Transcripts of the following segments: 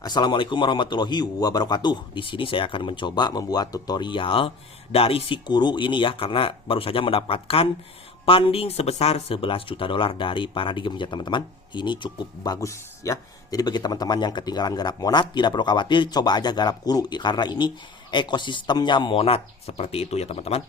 Assalamualaikum warahmatullahi wabarakatuh. Di sini saya akan mencoba membuat tutorial dari si Kuru ini ya, karena baru saja mendapatkan funding sebesar 11 juta dolar dari Paradigm ya teman-teman. Ini cukup bagus ya. Jadi bagi teman-teman yang ketinggalan garap Monad, tidak perlu khawatir, coba aja garap Kuru karena ini ekosistemnya Monad seperti itu ya teman-teman.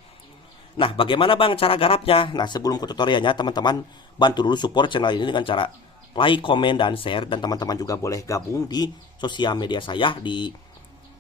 Nah, bagaimana Bang cara garapnya? Nah, sebelum ke tutorialnya teman-teman bantu dulu support channel ini dengan cara like, komen, dan share. Dan teman-teman juga boleh gabung di sosial media saya di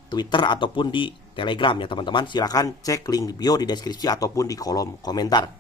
Twitter ataupun di Telegram ya teman-teman. Silahkan cek link di bio, di deskripsi ataupun di kolom komentar.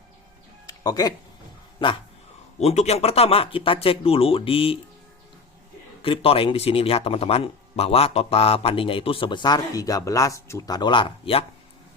Oke. Nah, untuk yang pertama kita cek dulu di CryptoRank. Di sini lihat teman-teman bahwa total fundingnya itu sebesar 13 juta dolar ya.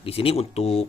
Di sini untuk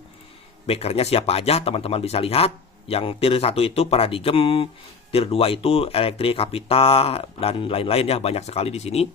backernya siapa aja teman-teman bisa lihat. Yang tier 1 itu Paradigm, tier 2 itu Electric Capital dan lain-lain ya, banyak sekali di sini.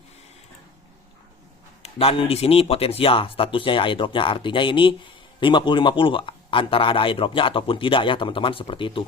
Dan di sini potensial statusnya ya airdropnya, artinya ini 50-50 antara ada airdropnya ataupun tidak ya teman-teman, seperti itu.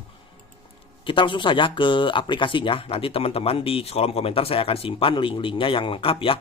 Kita langsung saja ke aplikasinya. Nanti teman-teman di kolom komentar saya akan simpan link-linknya yang lengkap ya.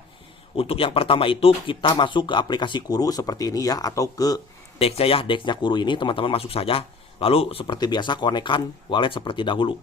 Untuk yang pertama itu kita masuk ke aplikasi Kuru seperti ini ya, atau ke DEX-nya ya, DEX-nya Kuru ini teman-teman masuk saja. Lalu seperti biasa konekkan wallet seperti dahulu.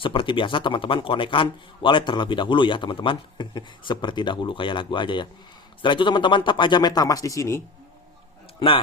Seperti biasa teman-teman konekkan wallet terlebih dahulu ya teman-teman. Seperti dahulu kayak lagu aja ya. Setelah itu teman-teman tap aja MetaMask di sini. Nah,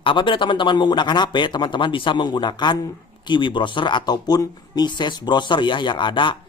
apabila teman-teman menggunakan HP, teman-teman bisa menggunakan Kiwi browser ataupun Mises browser ya, yang ada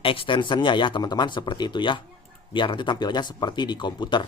extensionnya ya teman-teman, seperti itu ya. Biar nanti tampilannya seperti di komputer.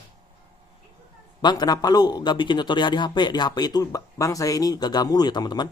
Bang, kenapa lu gak bikin tutorial di HP? Di HP itu bang saya ini gagal mulu ya teman-teman.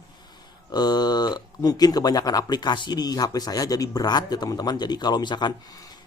Mungkin kebanyakan aplikasi di HP saya jadi berat ya teman-teman. Jadi kalau misalkan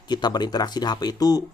kita berinteraksi di HP itu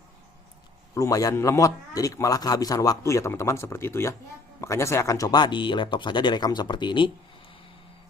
lumayan lemot, jadi malah kehabisan waktu ya teman-teman, seperti itu ya. Makanya saya akan coba di laptop saja direkam seperti ini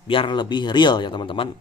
biar lebih real ya teman-teman.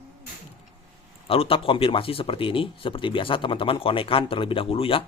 Lalu tap konfirmasi seperti ini. Seperti biasa teman-teman konekkan terlebih dahulu ya.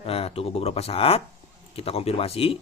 Nah, tunggu beberapa saat, kita konfirmasi.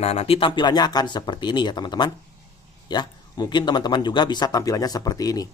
Nah, nanti tampilannya akan seperti ini ya teman-teman. Ya, mungkin teman-teman juga bisa tampilannya seperti ini.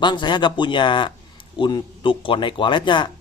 Bang, saya gak punya untuk connect walletnya.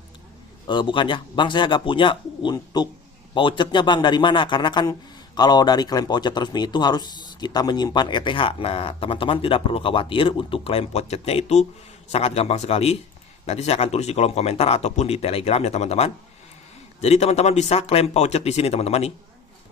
Bukan ya, bang saya gak punya untuk pouchetnya bang, dari mana? Karena kan kalau dari klaim pouchet resmi itu harus kita menyimpan ETH. Nah, teman-teman tidak perlu khawatir, untuk klaim pouchetnya itu sangat gampang sekali. Nanti saya akan tulis di kolom komentar ataupun di Telegram ya teman-teman. Jadi teman-teman bisa klaim pouchet di sini teman-teman nih.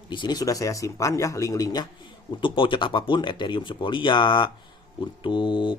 Di sini sudah saya simpan ya link-linknya untuk pouchet apapun, Ethereum Sepolia, untuk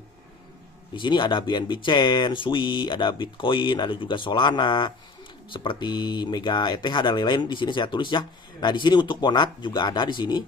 di sini ada BNB Chain, Sui, ada Bitcoin, ada juga Solana, seperti Mega ETH dan lain-lain. Di sini saya tulis ya. Nah, di sini untuk Monad juga ada di sini,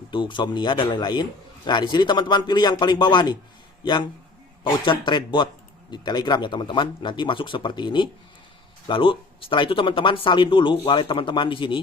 untuk Somnia dan lain-lain. Nah, di sini teman-teman pilih yang paling bawah nih, yang pouchet trade bot di Telegram ya teman-teman. Nanti masuk seperti ini. Lalu setelah itu teman-teman salin dulu wallet teman-teman di sini.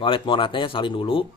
Wallet Monadnya ya salin dulu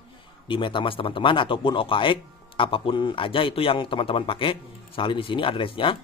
di MetaMask teman-teman ataupun OKX, apapun aja itu yang teman-teman pakai. Salin di sini addressnya.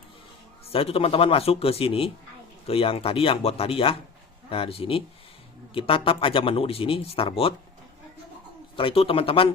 Setelah itu teman-teman masuk ke sini, ke yang tadi, yang bot tadi ya. Nah, di sini kita tap aja menu di sini start bot. Setelah itu teman-teman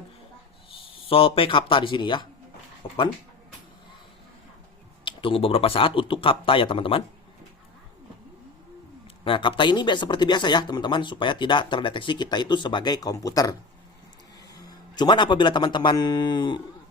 solve kapta di sini ya. Open. Tunggu beberapa saat untuk kapta ya teman-teman. Nah, kapta ini seperti biasa ya teman-teman, supaya tidak terdeteksi kita itu sebagai komputer. Cuman apabila teman-teman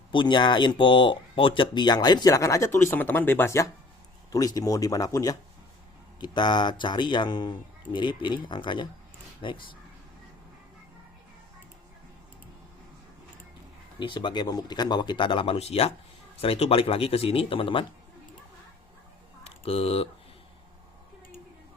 punya info pouchet di yang lain, silahkan aja tulis teman-teman, bebas ya. Tulis di mau dimanapun ya. Kita cari yang mirip ini angkanya. Next. Ini sebagai membuktikan bahwa kita adalah manusia. Setelah itu balik lagi ke sini teman-teman, ke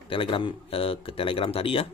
Telegram tadi ya.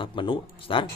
Tap menu start.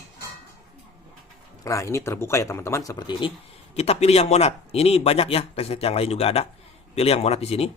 Nah, ini terbuka ya teman-teman seperti ini. Kita pilih yang Monad. Ini banyak ya, testnet yang lain juga ada. Pilih yang Monad di sini.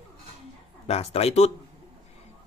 Nah, setelah itu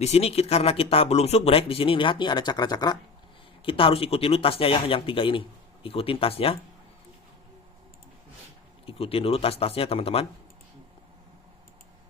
di sini karena kita belum subrek, di sini lihat nih ada cakra-cakra. Kita harus ikuti dulu tasnya ya, yang 3 ini. Ikutin tasnya. Ikutin dulu tas-tasnya teman-teman.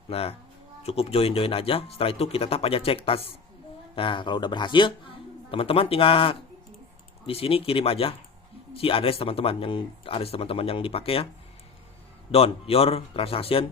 Nah, cukup join aja. Setelah itu kita tap aja cek tas. Nah, kalau udah berhasil, teman-teman tinggal di sini kirim aja si address teman-teman yang dipakai ya. Done your transaction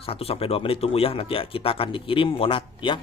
1-2 menit tunggu ya. Nanti kita akan dikirim monat ya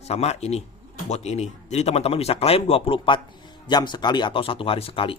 sama ini bot ini. Jadi teman-teman bisa klaim 24 jam sekali atau 1 hari sekali.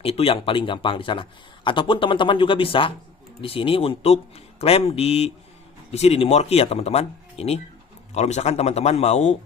Itu yang paling gampang di sana. Ataupun teman-teman juga bisa di sini untuk klaim di sini di Morki ya teman-teman. Ini kalau misalkan teman-teman mau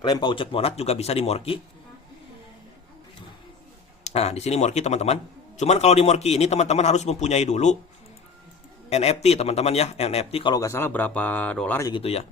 klaim voucher monat juga bisa di Morki. Nah, di sini Morki teman-teman. Cuman kalau di Morki ini teman-teman harus mempunyai dulu NFT teman-teman ya. NFT kalau nggak salah berapa dolar ya gitu ya.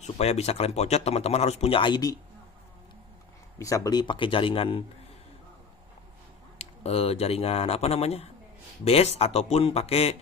Supaya bisa klaim voucher teman-teman harus punya ID. Bisa beli pakai jaringan apa namanya? Base ataupun pakai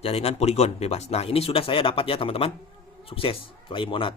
jaringan Polygon bebas. Nah, ini sudah saya dapat ya teman-teman. Sukses klaim monat.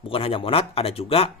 Bukan hanya monat, ada juga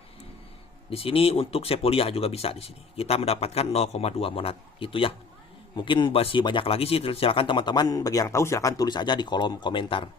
di sini untuk Sepolia juga bisa di sini. Kita mendapatkan 0,2 monat. Itu ya. Mungkin masih banyak lagi sih. Silakan teman-teman bagi yang tahu silakan tulis aja di kolom komentar.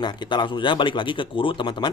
Nah, kita langsung saja balik lagi ke Kuru teman-teman.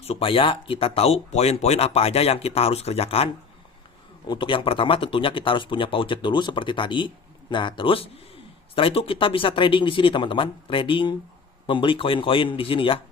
Supaya kita tahu poin-poin apa aja yang kita harus kerjakan. Untuk yang pertama tentunya kita harus punya voucher dulu seperti tadi. Nah, terus setelah itu kita bisa trading di sini teman-teman. Trading membeli koin-koin di sini ya.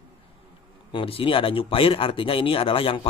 Nah, di sini ada new pair, artinya ini adalah yang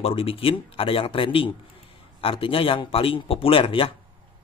baru dibikin, ada yang trending. Artinya yang paling populer ya.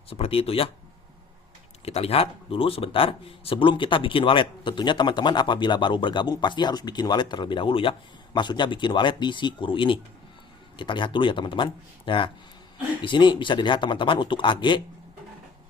Seperti itu ya. Kita lihat dulu sebentar sebelum kita bikin wallet. Tentunya teman-teman apabila baru bergabung pasti harus bikin wallet terlebih dahulu ya. Maksudnya bikin wallet di si Kuru ini. Kita lihat dulu ya teman-teman. Nah, di sini bisa dilihat teman-teman untuk AG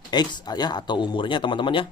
X ya atau umurnya teman-teman ya.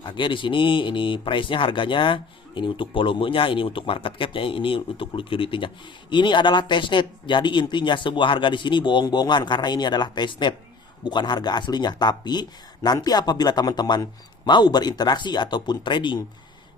AG di sini ini price-nya, harganya, ini untuk volumenya, ini untuk market cap-nya, ini untuk liquidity-nya. Ini adalah testnet. Jadi intinya sebuah harga di sini bohong-bohongan karena ini adalah testnet, bukan harga aslinya. Tapi nanti apabila teman-teman mau berinteraksi ataupun trading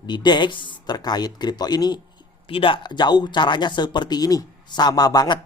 di DEX terkait kripto ini, tidak jauh caranya seperti ini, sama banget.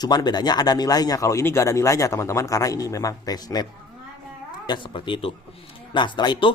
Cuman bedanya ada nilainya. Kalau ini gak ada nilainya teman-teman karena ini memang testnet. Ya seperti itu. Nah, setelah itu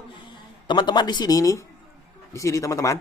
teman-teman di sini nih, di sini teman-teman,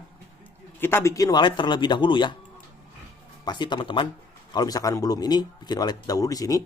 kita bikin wallet terlebih dahulu ya. Pasti teman-teman kalau misalkan belum ini bikin wallet dahulu di sini.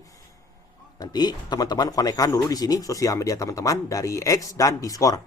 Nanti teman-teman konekkan dulu di sini sosial media teman-teman dari X dan Discord.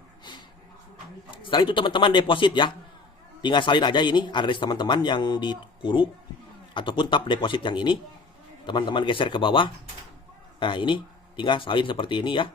Setelah itu teman-teman deposit ya. Tinggal salin aja ini address teman-teman yang di Kuru ataupun tab deposit yang ini. Teman-teman geser ke bawah. Nah, ini tinggal salin seperti ini ya.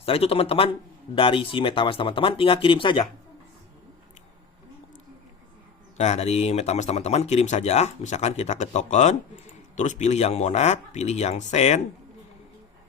Setelah itu teman-teman dari si MetaMask teman-teman tinggal kirim saja. Nah, dari MetaMask teman-teman kirim saja. Misalkan kita ke token, terus pilih yang monat, pilih yang send.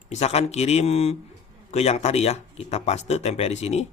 Misalkan kirim ke yang tadi ya. Kita paste tempel di sini.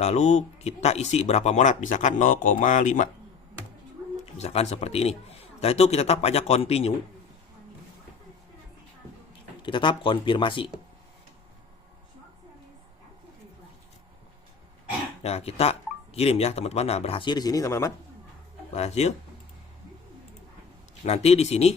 Lalu kita isi berapa monat, misalkan 0,5. Misalkan seperti ini. Setelah itu kita tap aja continue. Kita tap konfirmasi. Nah, kita kirim ya teman-teman. Nah, berhasil di sini teman-teman. Berhasil. Nanti di sini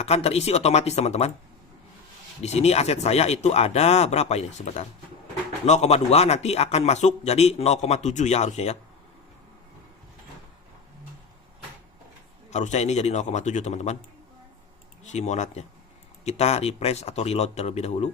akan terisi otomatis teman-teman. Di sini aset saya itu ada berapa ini? Sebentar. 0,2 nanti akan masuk jadi 0,7 ya harusnya ya. Harusnya ini jadi 0,7 teman-teman. Si monatnya. Kita refresh atau reload terlebih dahulu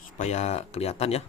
supaya kelihatan ya.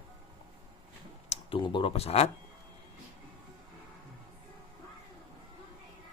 Tunggu beberapa saat.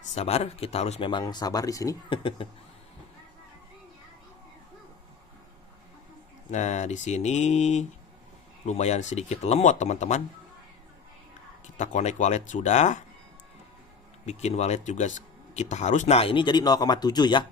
Sabar, kita harus memang sabar di sini. Nah, di sini lumayan sedikit lemot teman-teman. Kita connect wallet sudah. Bikin wallet juga kita harus. Nah, ini jadi 0,7 ya.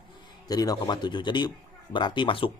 Jadi 0,7. Jadi berarti masuk.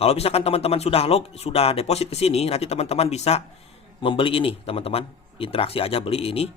Kalau misalkan teman-teman sudah deposit ke sini, nanti teman-teman bisa membeli ini, teman-teman. Interaksi aja beli ini.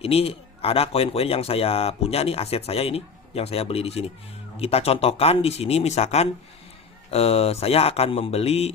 Ini ada koin-koin yang saya punya nih, aset saya ini yang saya beli di sini. Kita contohkan di sini misalkan saya akan membeli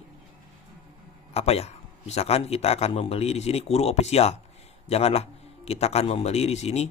apa ya? Misalkan kita akan membeli di sini Kuru official. Janganlah, kita akan membeli di sini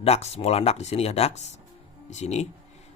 DAX, Molandak di sini ya, DAX di sini.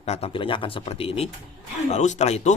Nah, tampilannya akan seperti ini. Lalu setelah itu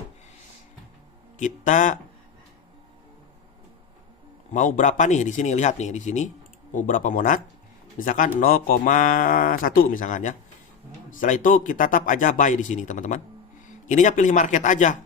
kita mau berapa nih di sini, lihat nih di sini mau berapa monat. Misalkan 0,1 misalkan ya. Setelah itu kita tap aja buy di sini, teman-teman. ininya pilih market aja.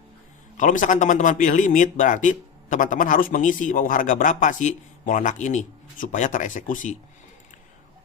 Kalau misalkan teman-teman pilih limit, berarti teman-teman harus mengisi mau harga berapa sih Molanak ini supaya tereksekusi.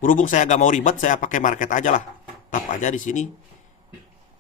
Berhubung saya gak mau ribet, saya pakai market aja lah. Tap aja di sini.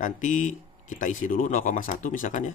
Nanti kita isi dulu 0,1 misalkan ya.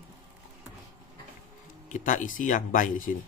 Kita isi yang buy di sini.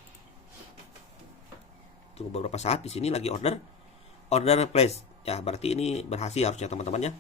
Tunggu beberapa saat, di sini lagi order place. Ya, berarti ini berhasil harusnya teman-teman ya.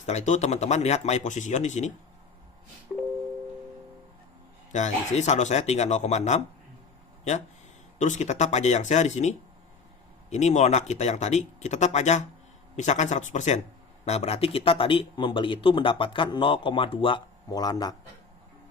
Setelah itu teman-teman lihat my position di sini. Nah, di sini saldo saya tinggal 0,6 ya. Terus kita tap aja yang sell di sini. Ini Molanak kita yang tadi, kita tap aja misalkan 100%. Nah, berarti kita tadi membeli itu mendapatkan 0,2 Molanak.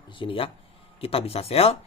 Di sini ya. Kita bisa sell.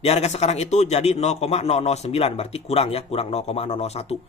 Di harga sekarang itu jadi 0,009, berarti kurang ya, kurang 0,001.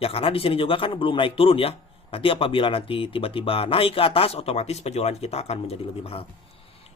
Ya karena di sini juga kan belum naik turun ya. Nanti apabila nanti tiba-tiba naik ke atas, otomatis penjualan kita akan menjadi lebih mahal.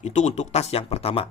Itu untuk tas yang pertama.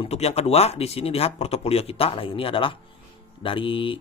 Untuk yang kedua, di sini lihat portofolio kita. Nah, ini adalah dari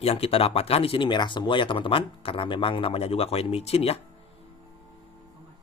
yang kita dapatkan di sini merah semua ya teman-teman, karena memang namanya juga koin micin ya.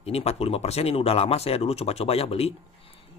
Ini 45%, ini udah lama saya dulu coba-coba ya beli.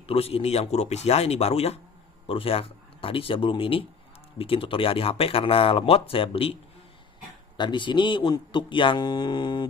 Terus ini yang Kuropisia, ini baru ya. Baru saya tadi sebelum ini bikin tutorial di HP karena lemot saya beli. Dan di sini untuk yang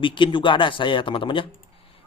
bikin juga ada saya ya teman-teman ya.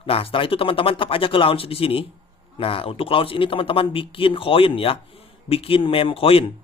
Nah, setelah itu teman-teman tap aja ke launch di sini. Nah, untuk launch ini teman-teman bikin koin ya. Bikin meme coin.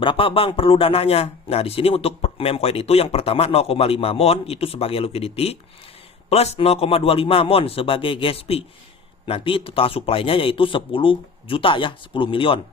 Berapa Bang perlu dananya? Nah, di sini untuk meme coin itu yang pertama 0,5 mon itu sebagai liquidity plus 0,25 mon sebagai gas fee. Nanti total supply-nya yaitu 10 juta ya, 10 milion.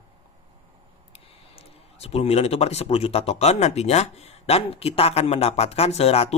10 milion itu berarti 10 juta token nantinya, dan kita akan mendapatkan 100.000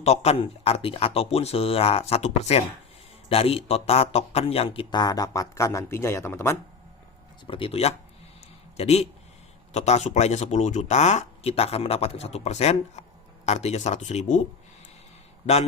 token artinya ataupun 1% dari total token yang kita dapatkan nantinya ya teman-teman. Seperti itu ya. Jadi total supply-nya 10 juta, kita akan mendapatkan 1%, artinya 100.000. Dan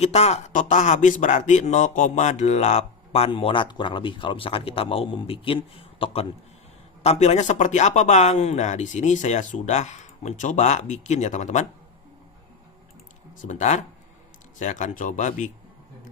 kita total habis berarti 0,8 monat kurang lebih kalau misalkan kita mau membuat token. Tampilannya seperti apa Bang? Nah, di sini saya sudah mencoba bikin ya teman-teman. Sebentar. Saya akan coba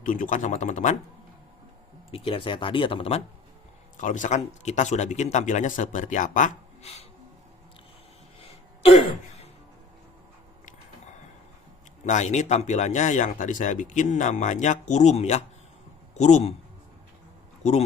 tunjukkan sama teman-teman bikinan saya tadi ya teman-teman. Kalau misalkan kita sudah bikin tampilannya seperti apa. Nah, ini tampilannya yang tadi saya bikin namanya Kurum ya. Kurum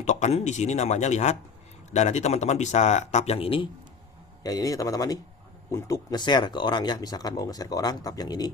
token di sini namanya, lihat. Dan nanti teman-teman bisa tap yang ini. Yang ini teman-teman nih untuk nge-share ke orang ya. Misalkan mau nge-share ke orang, tap yang ini.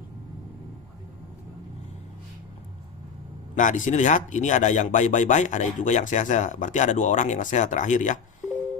Nah, di sini lihat, ini ada yang buy, ada juga yang sell. Berarti ada 2 orang yang nge-sell terakhir ya.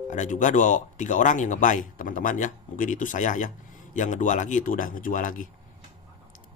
Ada juga 3 orang yang nge-buy, teman-teman ya. Mungkin itu saya ya. Yang kedua lagi itu udah ngejual lagi.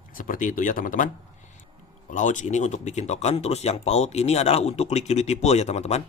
Seperti itu ya teman-teman. Launch ini untuk bikin token. Terus yang paut ini adalah untuk liquidity pool ya teman-teman.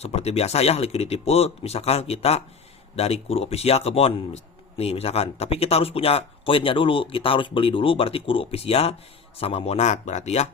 Seperti biasa ya, liquidity pool. Misalkan kita dari Kuropisia ke Mon nih misalkan. Tapi kita harus punya koinnya dulu. Kita harus beli dulu, berarti Kuropisia sama Monat berarti ya.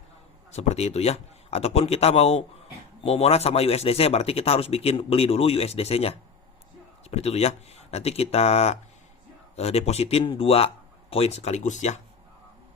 Seperti itu ya. Ataupun kita mau Monat sama USDC, berarti kita harus beli dulu USDC-nya. Seperti itu ya. Nanti kita depositin 2 koin sekaligus ya.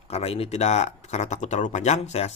Karena ini karena takut terlalu panjang, saya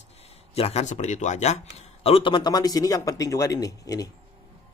jelaskan seperti itu aja. Lalu teman-teman di sini yang penting juga ini.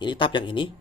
Ini tab yang ini.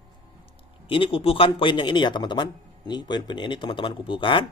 Ini kumpulkan poin yang ini ya teman-teman. Ini poin-poinnya ini teman-teman kumpulkan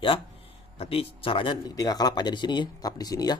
ya. Nanti caranya tinggal kalap aja di sini ya, tap di sini ya.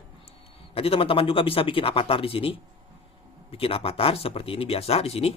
Nanti teman-teman juga bisa bikin avatar di sini. Bikin avatar seperti ini biasa di sini.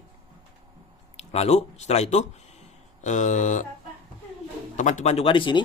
Lalu setelah itu teman-teman juga di sini.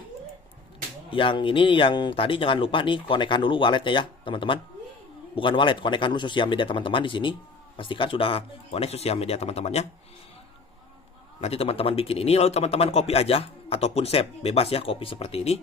Yang ini yang tadi jangan lupa nih konekkan dulu walletnya ya, teman-teman. Bukan wallet, konekkan dulu sosial media teman-teman di sini. Pastikan sudah konek sosial media teman-temannya. Nanti teman-teman bikin ini, lalu teman-teman copy aja ataupun save, bebas ya copy seperti ini.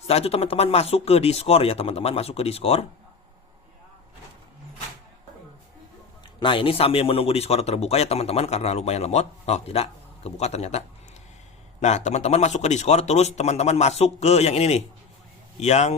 Setelah itu teman-teman masuk ke Discord ya, teman-teman masuk ke Discord. Nah, ini sambil menunggu Discord terbuka ya teman-teman karena lumayan lemot. Oh, tidak, kebuka ternyata. Nah, teman-teman masuk ke Discord, terus teman-teman masuk ke yang ini nih. Yang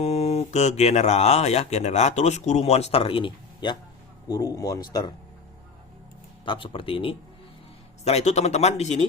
ke general ya, general, terus Kuru Monster ini ya. Kuru Monster. Tap seperti ini. Setelah itu teman-teman di sini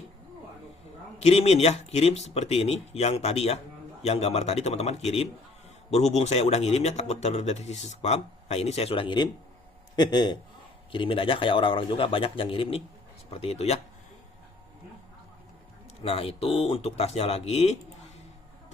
kirimin ya, kirim seperti ini yang tadi ya, yang gambar tadi teman-teman kirim. Berhubung saya udah ngirim ya, takut terdeteksi spam. Nah, ini saya sudah ngirim. Kirimin aja kayak orang-orang juga banyak yang ngirim nih. Seperti itu ya. Nah, itu untuk tasnya lagi.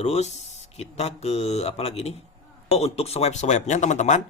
Terus kita ke apa lagi nih? Oh, untuk swipe-swipe-nya teman-teman.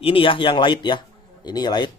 Ini ya yang light ya. Ini ya light.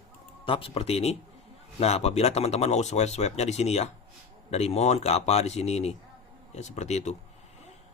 Tap seperti ini. Nah, apabila teman-teman mau swipe-swipe-nya di sini ya. Dari mon ke apa di sini nih. Ya seperti itu.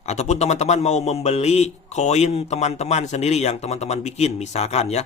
Ataupun teman-teman mau membeli koin teman-teman sendiri yang teman-teman bikin, misalkan ya.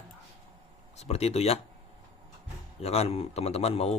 Seperti itu ya. Misalkan teman-teman mau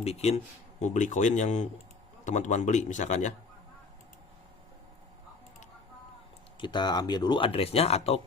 beli koin yang teman-teman beli misalkan ya. Kita ambil dulu addressnya atau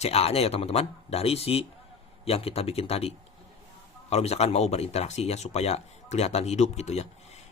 CA-nya ya teman-teman dari si yang kita bikin tadi. Kalau misalkan mau berinteraksi ya supaya kelihatan hidup gitu ya.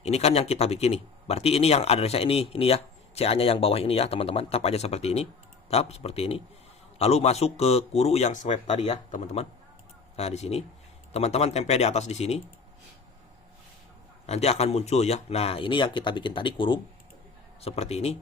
Ini kan yang kita bikin nih. Berarti ini yang addressnya ini ya. CA-nya yang bawah ini ya teman-teman. Tap aja seperti ini. Tap seperti ini. Lalu masuk ke kuru yang swipe tadi ya teman-teman. Nah di sini teman-teman tempel di atas di sini. Nanti akan muncul ya. Nah ini yang kita bikin tadi kurung seperti ini.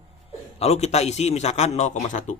Lalu kita isi misalkan 0,1.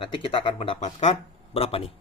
Nanti kita akan mendapatkan berapa nih?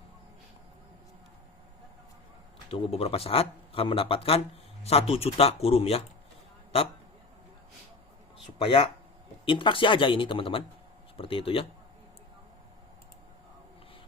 Tunggu beberapa saat akan mendapatkan 1 juta kurum ya. Tap supaya interaksi aja ini teman-teman. Seperti itu ya.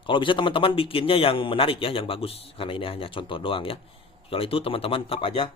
Kalau bisa teman-teman bikinnya yang menarik ya, yang bagus karena ini hanya contoh doang ya. Setelah itu teman-teman tap aja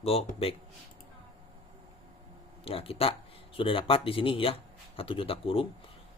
go back. Nah, kita sudah dapat di sini ya 1 juta kurum.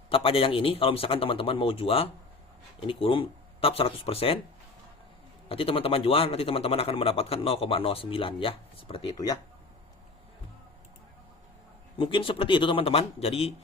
Tap aja yang ini kalau misalkan teman-teman mau jual. Ini kurum tap 100%. Nanti teman-teman jual, nanti teman-teman akan mendapatkan 0,09 ya. Seperti itu ya. Mungkin seperti itu teman-teman. Jadi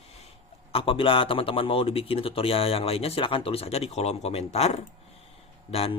apabila teman-teman mau dibikin tutorial yang lainnya, silahkan tulis aja di kolom komentar. Dan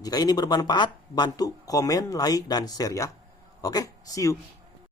jika ini bermanfaat, bantu komen, like, dan share ya. Oke, see you.